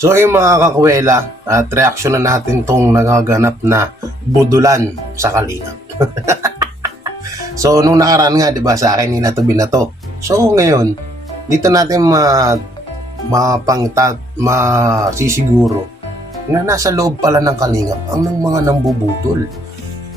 So yung mga kakwela, at reaction na natin tong nagaganap na budulan sa Kalingap. So nung nakaraan nga, 'di ba, sa akin nila to binato. So ngayon, dito natin masisiguro na nasa loob pala ng Kalingap ang mga nambubudol.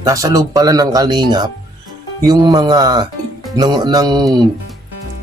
Nasa loob pala ng Kalingap yung mga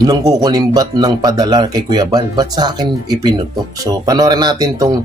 nang kukulimbat ng padala kay Kuya Bal. Ba't sa akin ipinutok? So, panoorin natin tong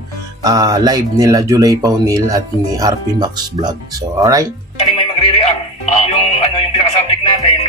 live nila Julay Paunil at ni RP Max Vlog. So, alright? Kaning may magre-react. Yung pinaka-subject natin.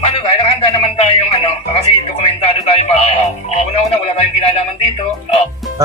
Nakahanda naman tayong kasi dokumentado tayo pa. Una-una, wala tayong kinalaman dito.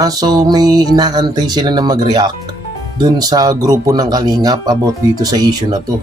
So, may inaantay sila na mag-react dun sa grupo ng Kalingap about dito sa issue na to.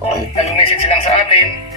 Nag-message lang sa atin.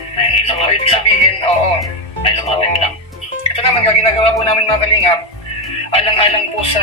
So, ibig sabihin, may lumapit lang. Ito naman, ginagawa po namin mga Kalingap, alang-alang po sa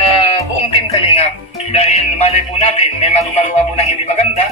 buong team Kalingap. Dahil malay po natin, may magagawa po ng hindi maganda,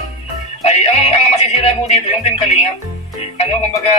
ay ang masisira po dito, yung team Kalingap. Kumbaga,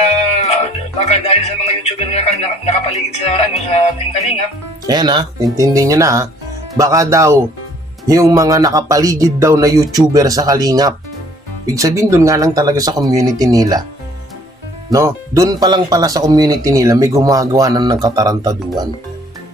baka dahil sa mga YouTuber na nakapaligid sa team Kalingap. Ayan intindi nyo na baka daw, yung mga nakapaligid daw na YouTuber sa Kalingap, ibig sabihin dun nga lang talaga sa community nila. No, doon pa lang pala sa community nila may gumagawa ng katarantaduan.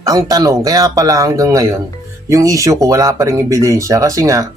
Ang tanong, kaya pala hanggang ngayon, yung issue ko wala pa ring ebidensya kasi nga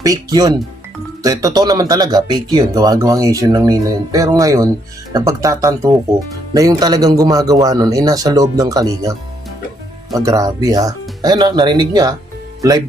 fake yun. Totoo naman talaga, fake yun. Gawa-gawang issue lang nila yun. Pero ngayon, napagtatanto ko na yung talagang gumagawa nun ay nasa loob ng Kalingap. Grabe Ayun narinig niya. Live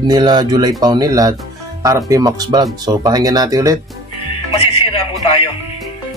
nila Julay Paunil at RP Max Vlog. So pakinggan natin ulit. Masisira po tayo.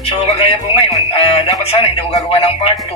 So kagaya po ngayon, dapat sana hindi ko gagawa ng part 2.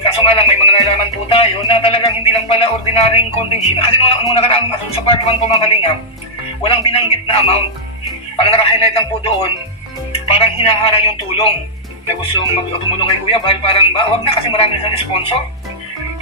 Kaso nga lang may mga nalaman po tayo na talagang hindi lang pala ordinaryong contingent. Kasi nung nakaraan sa part 1 po mga Kalingap, walang binanggit na amount. Ang naka-highlight lang po doon, parang hinaharang yung tulong na gustong tumulong kay Kuya Bal. Parang wag na kasi marami na sponsor.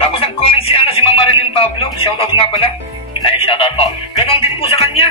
Tapos nag-comment si Ma'am Marilyn Pablo, shoutout nga pala. Ay, shoutout po. Ganon din po sa kanya.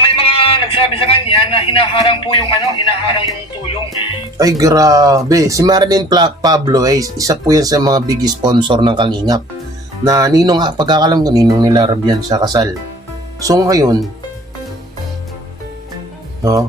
May mga nagsabi sa kanya na hinaharang po yung tulong. Ay grabe, si Marilyn Pablo ay isa po yan sa mga big sponsor ng Kalingap. Na pagkakalam ko, ninong nila Rabian sa kasal. So ngayon,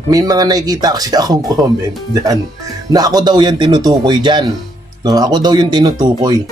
may mga nakikita kasi akong comment dyan na ako daw yan tinutukoy dyan. Ako daw yung tinutukoy.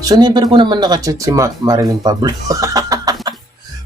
So never ko naman nakachat si Marilyn Pablo.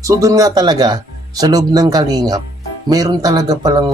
So doon nga talaga, sa loob ng Kalingap, mayroon talaga palang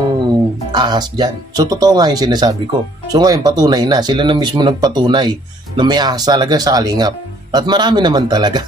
ahas dyan. So totoo nga yung sinasabi ko. So ngayon patunay na, sila na mismo nagpatunay na may ahas talaga sa Kalingap. At marami naman talaga.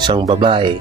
Isang babae,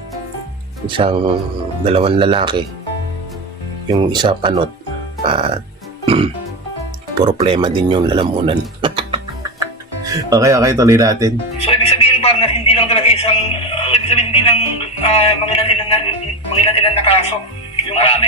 dalawang lalaki, yung isa panot, at problema din yung lalamunan. Okay, tuloy natin. So ibig sabihin partner, hindi lang talaga hindi lang mga ilan na kaso. Yung marami.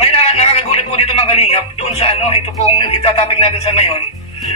Ngayon nakakagulat po dito mga Kalingap, doon sa ito pong itatopic natin sa ngayon.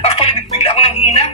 Actually, bigla ako nang hina.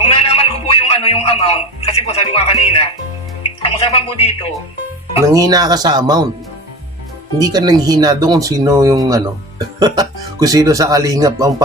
Nung nalaman ko po yung amount, kasi po sabi ko kanina, ang usapan po dito, nanghina ka sa amount. Hindi ka nanghina doon kung sino yung kung sino sa Kalingap ang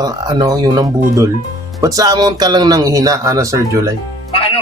yung nambudol. Ba't sa amount ka lang nanghina, Sir Julay?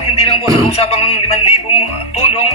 Hindi lang po sa usapang 5,000 tulong,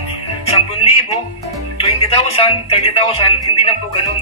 10,000, 20,000, 30,000, hindi lang po ganun.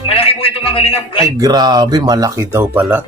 Malaki po ito mga Kalingap. Ay grabe, malaki daw pala.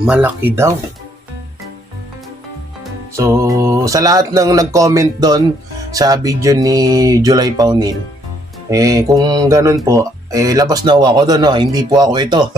Malaki daw. So, sa lahat ng nag-comment doon sa video ni Julay Paunil, kung ganun po, labas na ako doon, hindi po ako ito.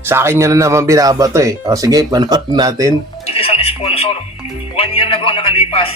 Sa akin nga na naman binabato sige, panood natin. Isang sponsor, 1 year na po ang nakalipas.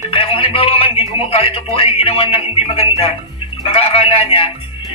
Kaya kung halimbawa man ito po ay ginawa ng hindi maganda, baka akala niya,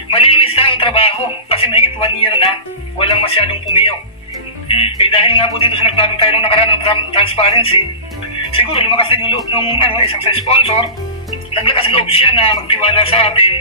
malinis na ang trabaho kasi mahigit 1 year na, walang masyadong pumiyok. Dahil nga po dito sa nagtapig tayo nung nakaraan ng transparency, siguro lumakas din yung loob ng isang sa sponsor, naglakas loob siya na magtiwala sa atin,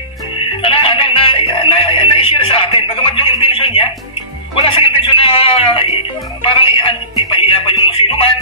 na-share sa atin. Bagamat yung intention niya, wala siyang intensyon na parang ipahiya pa yung sino man.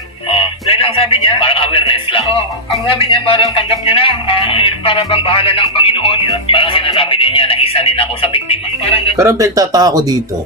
Dahil ang sabi niya, parang awareness lang. Ang sabi niya, parang tanggap niya na, para bang bahala ng Panginoon. Parang sinasabi din niya na isa din ako sa biktima. Pero ang pagtataka ko dito,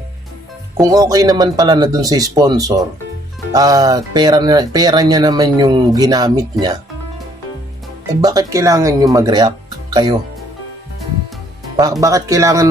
kung okay naman pala na dun sa sponsor, pera niya naman yung ginamit niya, bakit kailangan nyo mag-react kayo? Bakit kailangan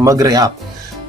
mag-react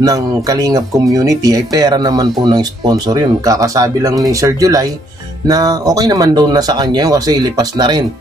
ng Kalingap community? Ay pera naman po ng sponsor yun. Kakasabi lang ni Sir July na okay naman daw na sa kanya yun kasi lipas na rin.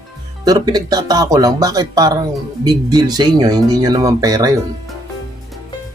Pero pinagtataka ko lang, bakit parang big deal sa inyo? Hindi nyo naman pera yun.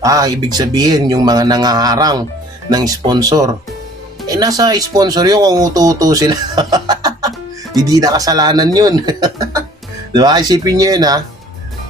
Ibig sabihin yung mga nangaharang ng sponsor, nasa sponsor yun kung utu-utu sila. Hindi na kasalanan yun. Diba? Isipin nyo yun, ha?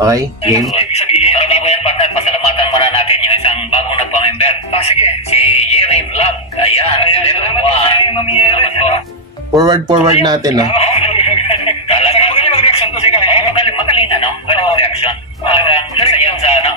Okay? Game? Ibig sabihin, Bago yan, partner, pasalamatan muna natin yung isang bagong nagpamember. sige. Si Jerry Vlog. Ayan. Salamat po sa inyo, Ma'am Yere. Salamat po. Forward natin, ha? Talaga. Saka magaling mag-reaction to si Kali. Magaling, ano? Magaling reaction. Talagang isa yan sa, ano?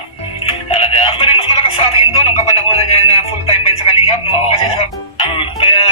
Talagang, Actually, mas malakas sa akin doon nung kapanahonan niya na full-time pa yun sa Kalingap, no? Kasi sa... Kaya...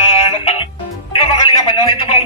Di ba mga Kalingap, ano? Ito pong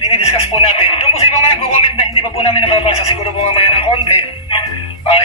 dinidiscuss po natin. Doon po sa ibang mga nag-comment na hindi pa po namin nababasa. Siguro po mamaya ng konti.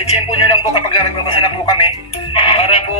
I-check po nyo lang po kapag nagbabasa na po kami para po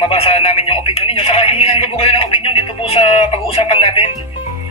mabasa namin yung opinion ninyo. Saka hihingan ko po kayo ng opinion dito po sa pag-uusapan natin.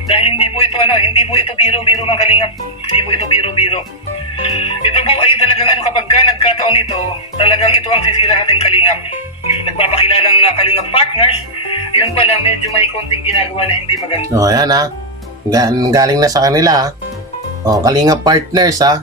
Dahil hindi po ito biro-biro mga Kalingap. Hindi po ito biro-biro. Ito po ay talagang kapag nagkataon ito, talagang ito ang sisira ating Kalingap. Nagpapakilalang Kalingap partners, yun pala medyo may konting ginagawa na hindi maganda. Ayan, ha? Galing na sa kanila, ha? Kalingap partners, ha?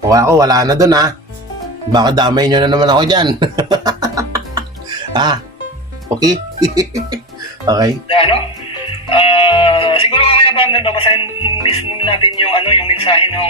Wala na dun, ha? Baka damay nyo na naman ako dyan. Okay? Okay? Siguro mamaya ba babasahin mismo natin yung mensahe ng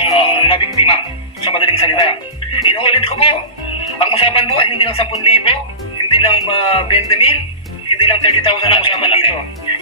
nabiktima sa madaling salita. Inuulit ko po, ang usapan po ay hindi lang 10,000, hindi lang 20,000, hindi lang 30,000 ang usapan dito.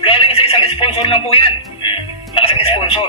Galing sa isang sponsor lang po yan. Isang sponsor.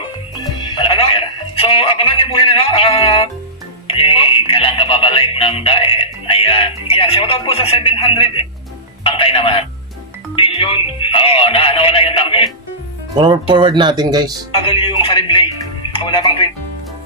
So, abangan niyo po yan, kailangan babalik ng diet. Ayan. Yan, shout out po sa 700 Pantay naman. billion. Oo, nawala yung tangke. Forward natin, guys. Tagal yung sa replay. Wala pang 20.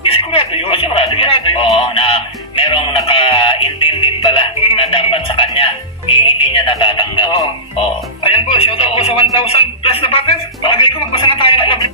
Sigurado yun. Sigurado yun. Oo, na merong naka-intended pala na dapat sa kanya. Hindi niya natatanggap. Oo. Ayan po, shout out po sa 1,000 plus na partners. Palagay ko magbasa na tayo ng lovely.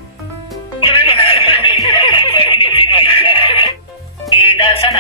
Dahil sana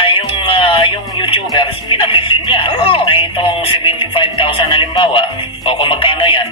yung YouTubers, pinabit din niya. Oo. Na itong 75,000 halimbawa, o kung magkano yan,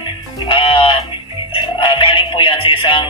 galing po yan sa isang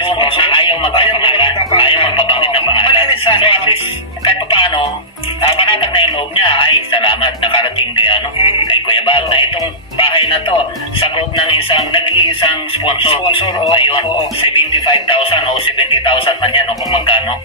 donor na ayaw magpapangalan, ayaw magpabanggit ng pangalan. So at least, kahit pa paano, panatag na yung loob niya, ay salamat, nakarating kay Kuya Bal, na itong bahay na to, sa loob ng nag-iisang sponsor. Ayun, 75,000 o 70,000 man yan, o kung magkano.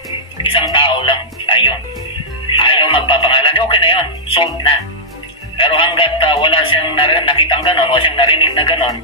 Isang tao lang, ayun. Ayaw magpapangalan, okay na yun, sold na. Pero hanggat wala siyang nakitang ganon, o siyang narinig na ganon,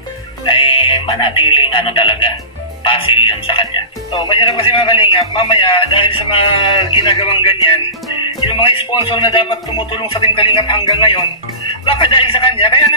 ay manatiling talaga, puzzle yun sa kanya. Mahirap kasi mga Kalingap, mamaya dahil sa mga ginagawang ganyan, yung mga sponsor na dapat tumutulong sa Team Kalingap hanggang ngayon, baka dahil sa kanya, kaya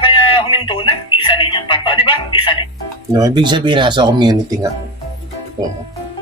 kaya huminto na. Isa din yan, Papa. Di ba? Isa din. Ibig sabihin, nasa community nga.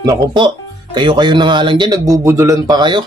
Naku po, kayo na nga lang dyan, nagbubudulan pa kayo.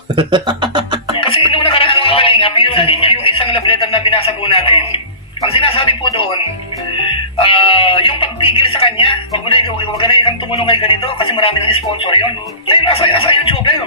Kasi nung nakaraan mga Kalingap, yung isang love letter na binasa po natin, ang sinasabi po doon, yung pagpigil sa kanya, wag na ikang tumulong kay ganito kasi marami ng sponsor yon. Ngayon, asa YouTuber.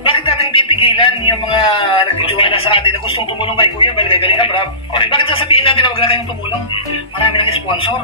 Bakit natin pipigilan yung mga nagtitiwala sa atin na gustong tumulong kay Kuya Bal, kay Kalingap Rab? Bakit sasabihin natin na wag na kayong tumulong? Marami ng sponsor.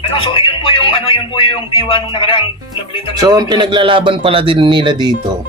So, yun po yung diwa nung nakaraang love letter. So, ang pinaglalaban pala din nila dito,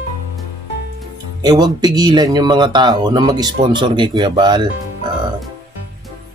wag pigilan yung mga tao na mag-sponsor kay Kuya Bal.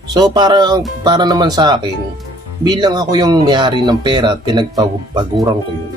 So, para naman sa akin, bilang ako yung may-ari ng pera at pinagpaguran ko yun,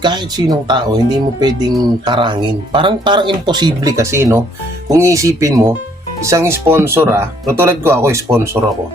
kahit sinong tao, hindi mo pwedeng harangin. Parang imposible kasi, no? Kung isipin mo, isang sponsor, katulad ko, sponsor ako.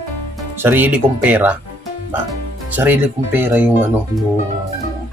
Sarili kong pera. Sarili kong pera yung yung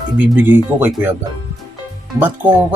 ibibigay ko kay Kuya Bal. Ba't ako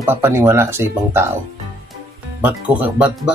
magpapaniwala sa ibang tao? Ba't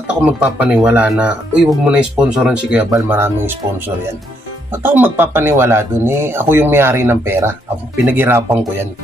ako magpapaniwala na, wag mo na i-sponsoran si Kuya Bal, maraming sponsor yan. Ba't ako magpapaniwala dun? Ako yung may-ari ng pera. Ako, pinaghirapan ko yan.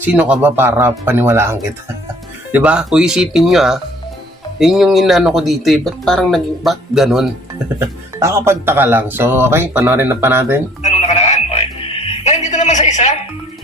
Sino ka ba para paniwalaan kita? Diba? Kung isipin nyo, Yun yung inano ko dito eh. Ba't parang naging, ba't ganun? Nakapagtaka lang. So, okay, panoorin na pa natin. Anong nakaraan? Okay. Ngayon dito naman sa isa,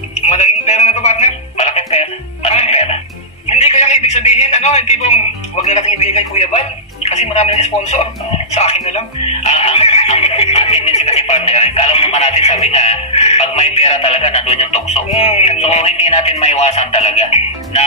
malaking pera na to, partner. Malaking pera. Malaking pera. Hindi kaya ibig sabihin, yung tipong huwag na natin ibigay kay Kuya Bal kasi marami ng sponsor. Sa akin na lang. Ang tendency kasi partner, alam naman natin sabi nga, pag may pera talaga, nandun yung tukso. So, hindi natin maiwasan talaga na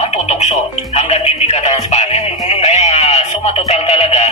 matutokso hanggat hindi ka transparent. Kaya, sumatotal talaga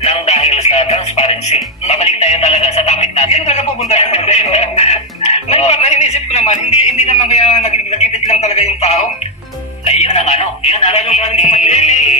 ng dahil sa transparency. Babalik tayo talaga sa topic natin. Hindi talaga pupunta ng Ngayon, partner, inisip ko naman, hindi naman kaya nagkipit lang talaga yung tao. Ay, yun ang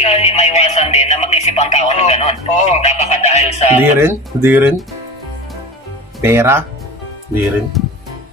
hindi maiwasan din na mag-isip ang tao na gano'n. Oo. Baka dahil sa... Hindi rin. Pera? Hindi rin.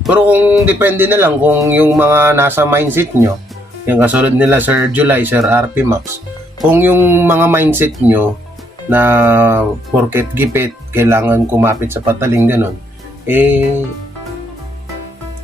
Pero kung depende na lang kung yung mga nasa mindset nyo, yung kasunod nila Sir July, Sir RP Max, kung yung mga mindset nyo na porket gipit, kailangan kumapit sa pataling gano'n,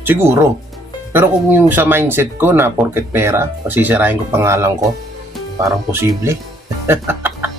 siguro. Pero kung yung sa mindset ko na porket pera, masisirain ko pangalan ko, parang posible.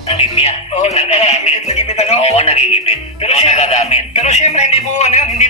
Nagigipit. Oo, nagigipit ano? Oo, nagigipit. Pero nagagamit. Pero syempre, hindi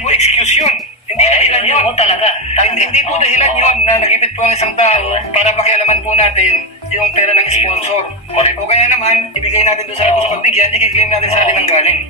po excuse yun. Hindi dahilan yun. Oo, talaga. Hindi po dahilan yun na nagipit po ang isang tao para pakialaman po natin yung pera ng sponsor. Correct. O kaya naman, ibigay natin doon sa gusto pagbigyan, i-claim natin sa atin ang galing.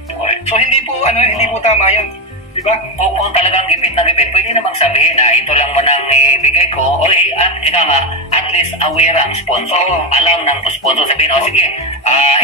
So hindi po tama yun. Diba? O kung talagang gipit na gipit, pwede namang sabihin na ito lang mo nang ibigay ko. O at least aware ang sponsor. Alam ng sponsor. Sabihin, sige,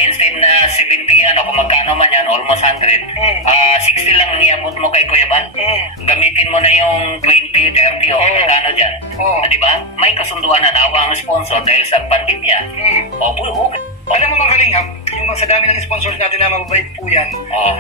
instead na 70 yan, o kung magkano man yan, almost 100, 60 lang ang iabot mo kay Kuya Bal. Gamitin mo na yung 20, 30, o magkano dyan. Diba? May kasunduan na nawa ang sponsor dahil sa pandemya. Okay. Alam mo mga kalingap, yung sa dami ng sponsors natin na mababait po yan,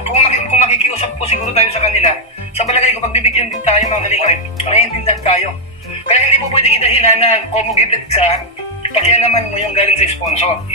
kung makikiusap po siguro tayo sa kanila, sa palagay ko, pagbibigyan din tayo mga kalingap, maiintindihan tayo. Kaya hindi po pwedeng idahilan na kung magipit ka, pakialaman mo yung galing sa sponsor.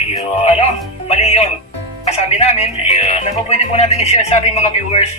Mali yun. Kasabi namin, na po pwede po natin i-share sa ating mga viewers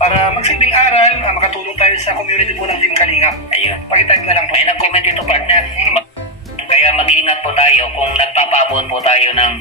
para magsilbing aral, makatulong tayo sa community po ng Team Kalingap. Pakitype na lang po. May nag-comment ito, partner. Kaya mag-ingat po tayo kung nagpapabon po tayo ng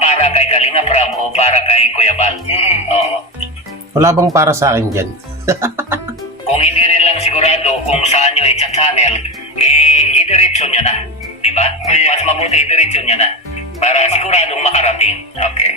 para kay Kalinga Prab o para kay Kuya Bal. Oo. Wala bang para sa akin dyan? Kung hindi rin lang sigurado kung saan nyo i-channel, i-diretso nyo na. Diba? Mas mabuti i-diretso nyo na. Para siguradong makarating. Okay.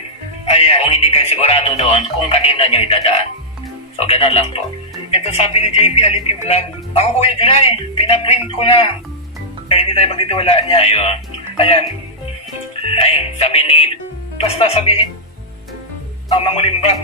Kung hindi kayo sigurado doon, kung kanino nyo idadaan. So, gano'n lang po. Ito sabi ni JP Alipi Vlog. Ako Kuya July, pinaprint ko na. Kaya hindi tayo magtitiwalaan niya. Ayun. Ayan. Ay, sabi ni... Basta sabihin, mangulimbat.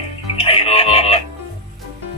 Ayun.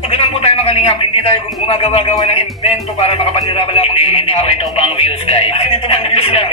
Ganun po tayo mga kalingap. Hindi tayo gumagawa-gawa ng invento para makapanirapan lamang Hindi po ito pang views, guys. Hindi ito pang views lang.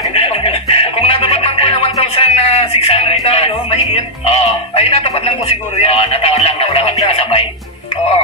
Kung natapat man po na 1,600 tayo, mahigit, ay natapat lang po siguro yan. Nataon lang na wala kami kasabay. Oo.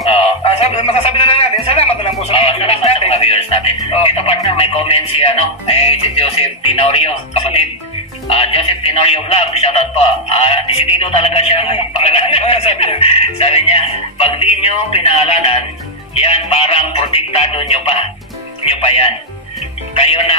Masasabi na lang natin, salamat na lang po sa mga Salamat sa mga viewers natin. Ito partner, may comment si Joseph Tenorio, kapatid. Joseph Tenorio Vlog, shoutout po. Desidido talaga siya. Sabi niya, pag di nyo pinangalanan, yan parang protektado nyo pa yan. Kayo na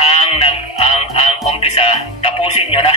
ang umpisa, tapusin nyo na.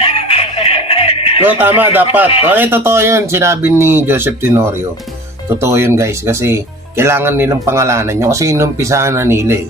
No, tama, dapat. Okay, totoo yun, sinabi ni Joseph Tenorio. Totoo yun guys, kasi kailangan nilang pangalanan nyo kasi inumpisahan na nila eh.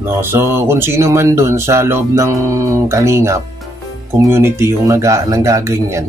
No, so kung sino man dun sa loob ng Kalingap community yung nanggaganyan,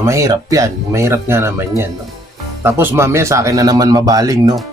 mahirap yan. Mahirap nga naman yan, no? Tapos mamaya sa akin na naman mabaling, no?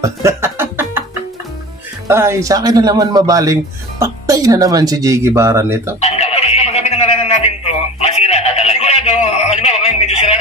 Ay, sa akin na naman mabaling. Paktay na naman si J. Guevara nito. Kapag ng ngalanan natin to, Masira na talaga. sigurado, halimbawa ngayon medyo sira.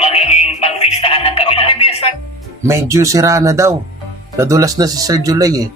Magiging pagpistahan ng kabila. Medyo sira na daw. Nadulas na si Sir July eh.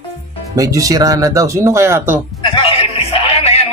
Medyo sira na daw. Sino kaya to? Wala na yan.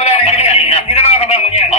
Hindi na makakabangon yan.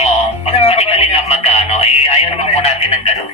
Matigalin na magkano, ayaw naman po natin ng gano'n.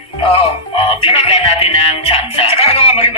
Bibigyan natin ng chance. Saka maging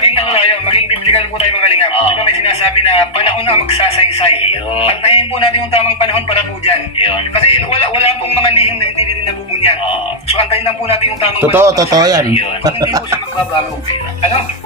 biblical po tayo mga kalingap. Diba may sinasabi na panahon na magsasaysay. Antayin po natin yung tamang panahon para po dyan. Kasi wala pong mga lihim na hindi rin nabubunyan. So antayin lang po natin yung tamang panahon. Totoo yan. Kung hindi po siya magbabago.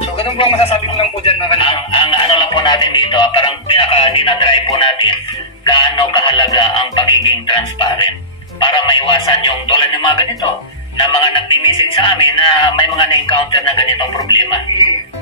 So ganun po ang masasabi ko lang po dyan mga kalingap. Ang ano lang po natin dito, parang pinaka-dinadrive po natin gaano kahalaga ang pagiging transparent. para maiwasan yung tulad ng mga ganito na mga nagbi-visit sa amin na may mga na-encounter na ganitong problema.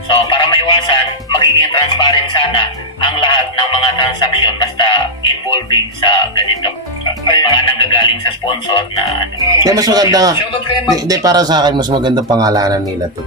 So, para maiwasan, magiging transparent sana ang lahat ng mga transaksyon basta involving sa ganito. Mga nanggagaling sa sponsor na ano. Di, mas maganda nga. Shoutout kay Ma'am Di, para sa akin, mas maganda pangalanan nila to.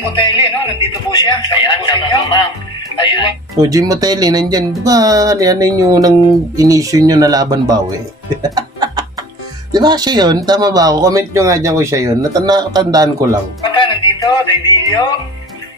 Motelli, no? Nandito po siya. Ayan, po sa shout out inyo. po, ma'am. Ayun. O, Jim Motelli, nandyan. Di ba, ano yung nang inisyu nyo na laban bawi? Di ba siya yun? Tama ba ako? Comment nyo nga dyan ko siya yun. Natandaan ko lang. Mata, nandito. Daidilio.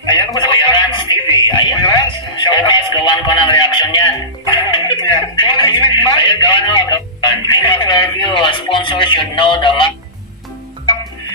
Ayan, ano ba sa Kuya Rans TV, ayan. Kuya Rans, shout out. Obvious, gawan ko ng reaction yan. Ayan. David Mark. Ayun, gawan mo. In overview, sponsors should know the map.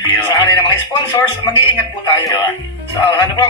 Sa kanila mga sponsors, mag-iingat po tayo. Yun. So, ano po?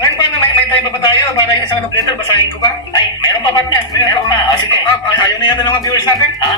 Ngayon pa, may time pa ba tayo? Para yung isang letter, basahin ko ba? Ay, meron pa ba niyan? Meron pa. O, sige. Ayaw na yata ng mga viewers natin. Ha?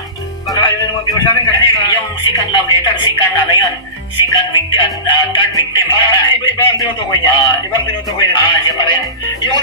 Baka ayaw na ng mga viewers natin kasi Yung second love letter, second ano yun? Second victim, third victim. iba ang tinutukoy niya. Iba ang tinutukoy niya. Siya pa rin. Yung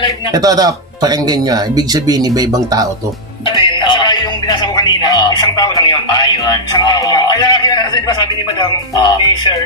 live na Ito, pakinggan nyo ah. Ibig sabihin, iba-ibang tao to. natin, at saka yung binasa ko kanina, isang tao lang yun. Yun. Isang tao lang. Kaya kasi diba sabi ni Madam, ni Sir,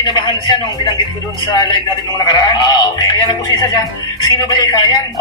kinabahan siya nung binanggit ko doon sa live natin nung nakaraan. Okay. Kaya nagpusisa siya, sino ba ikayan?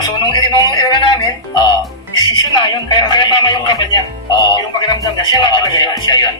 So nung era namin, siya na yun. Kaya tama yung kaba niya. Yung pakiramdam niya, siya nga talaga yun. Siya yun.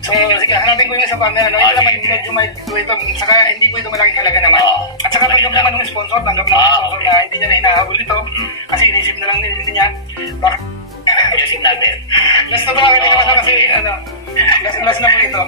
So, sige, hanapin ko yung sa camera. No? Ito naman, medyo may ito. Saka, hindi po ito malaking halaga naman. At saka, tanggap naman ng sponsor. Tanggap naman ng sponsor na hindi niya na hinahabol ito. Kasi inisip na lang hindi niya. Baka, Music natin. last na ito mga kanina kasi, last na po ito.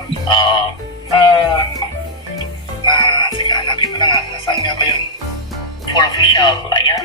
Sige, hanapin ko na nga. Nasaan nga ba yun? For official, ayan.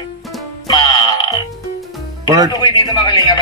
Ito ko dito mga kalinga.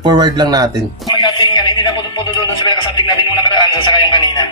Forward lang natin. Nating, hindi na po doon sa pinakasabing natin nung nakaraan sa saka yung kanina.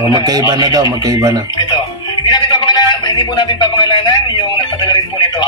Magkaiba na daw, magkaiba na. Ito. Hindi po natin papangalanan yung nagpadala rin po nito.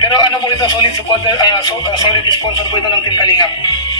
Pero ano po ito, solid supporter, solid sponsor po ito ng Team Kalingap.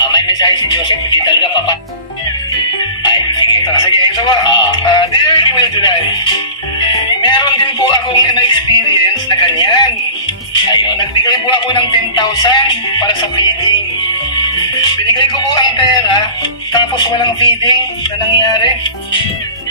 May mensahe si Joseph, hindi talaga papa. Ay, sige. Sige, ito po. Dear Email July, meron din po akong na-experience na ganyan. Ayun. Nagbigay po ako ng 10,000 para sa feeding. Binigay ko po ang pera, tapos walang feeding na nangyari.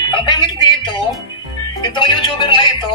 Ang pangit dito, itong YouTuber na ito,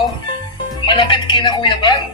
malapit kina Kuya Bang.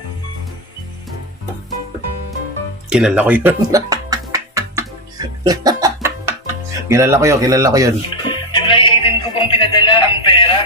Kilala ko yun. Kilala ko yun. July 18 ko pong pinadala ang pera,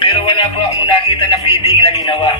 pero wala po akong nakita na feeding na ginawa.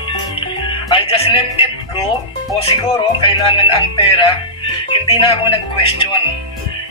I just let it go, o siguro kailangan ang pera, hindi na ako nag-question.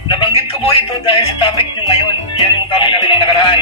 Nabanggit ko po ito dahil sa topic nyo ngayon. Yan yung topic natin ng nakaraan.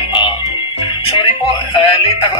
Sorry po, late ako.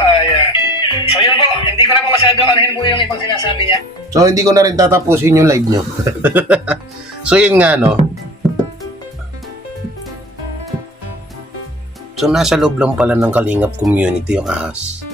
So yun po, hindi ko na po masyadong anuhin po yung ibang sinasabi niya. So, hindi ko na rin tatapusin yung live nyo. So, yun nga, no? So, nasa loob lang pala ng Kalingap community yung ahas.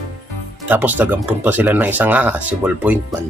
Tapos, tagampun pa sila ng isang ahas, si Ballpoint Man.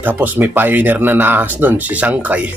Tapos, may pioneer na ahas nun, si Sangkay.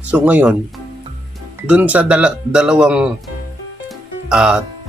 So, ngayon, dun sa dalawang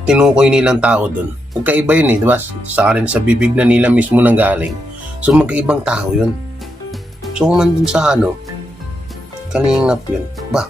tinukoy nilang tao dun. Magkaiba yun eh, di ba? Sa kanila, sa bibig na nila mismo nang galing. So, magkaibang tao yun. So, kung nandun sa Kalingap yun. Ba?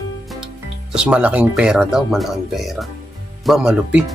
Tapos malaking pera daw, malaking pera. Ba, malupit.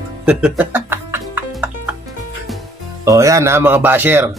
O, yan mga basher.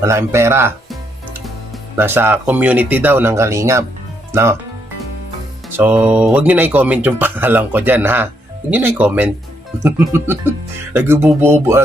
Malaking pera. Nasa community daw ng Kalingap. No? So, huwag nyo na i-comment yung pangalan ko dyan, ha? Huwag nyo na i-comment.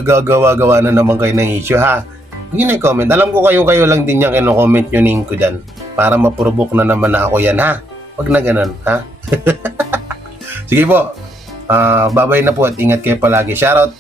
Gagawa-gawa na naman kayo ng issue, ha? Huwag nyo na i-comment. Alam ko kayo lang din yung kino-comment nyo ning ko dyan. Para ma-provoke na naman na ako yan, ha? Huwag na ganun, ha? Sige po. Babay na po at ingat kayo palagi. Shoutout,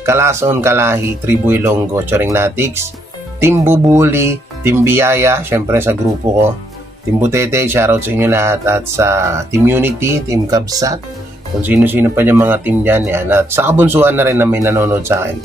Kalason, Kalahi, Tribu Ilonggo, Choring Natics, Team Bubuli, Team Biyaya, syempre sa grupo ko. Team Butete, shoutout sa inyo lahat. At sa Team Unity, Team Kabsat, kung sino-sino pa yung mga team dyan yan. At sa kabunsuan na rin na may nanonood sa akin.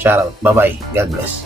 Shoutout. Bye-bye. God bless.